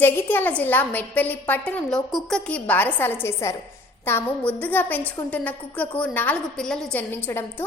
జగిత్యాల జిల్లా మెట్పల్లి పట్టణంలో కుక్కకి బారసాల చేశారు. తాము ముద్దుగా పెంచుకుంటున్న కుక్కకు 4 పిల్లలు జన్మించడంతో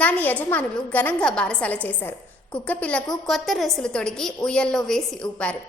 దాని యజమానులు ఘనంగా బారసాల చేశారు. కుక్క పిల్లకు కొత్త డ్రెస్సులు తొడిగి ఉయ్యల్లో వేసి ఊపారు.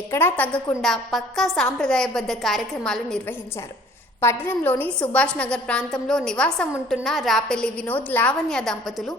ఎక్కడా తగ్గకుండా పక్కా సాంప్రదాయబద్ధ కార్యక్రమాలు నిర్వహించారు. పట్టణంలోని సుభాష్ నగర్ ప్రాంతంలో నివాసం ఉంటున్న రాపెల్లి వినోద్, లావణ్య దంపతులు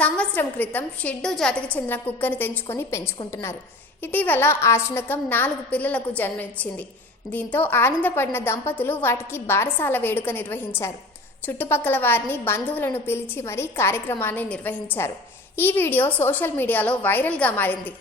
సంవత్సరం క్రితం షెడ్డు జాతికి చెందిన కుక్కను తెంచుకొని పెంచుకుంటున్నారు. ఇటీవల ఆ శునకం 4 పిల్లలకు జన్మనిచ్చింది. దీంతో ఆనందపడిన దంపతులు వాటికి బారసాల వేడుక నిర్వహించారు. చుట్టుపక్కల వారిని, బంధువులను పిలిచి మరీ కార్యక్రమాన్ని నిర్వహించారు. ఈ వీడియో సోషల్ మీడియాలో వైరల్గా మారింది.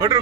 కొట్రు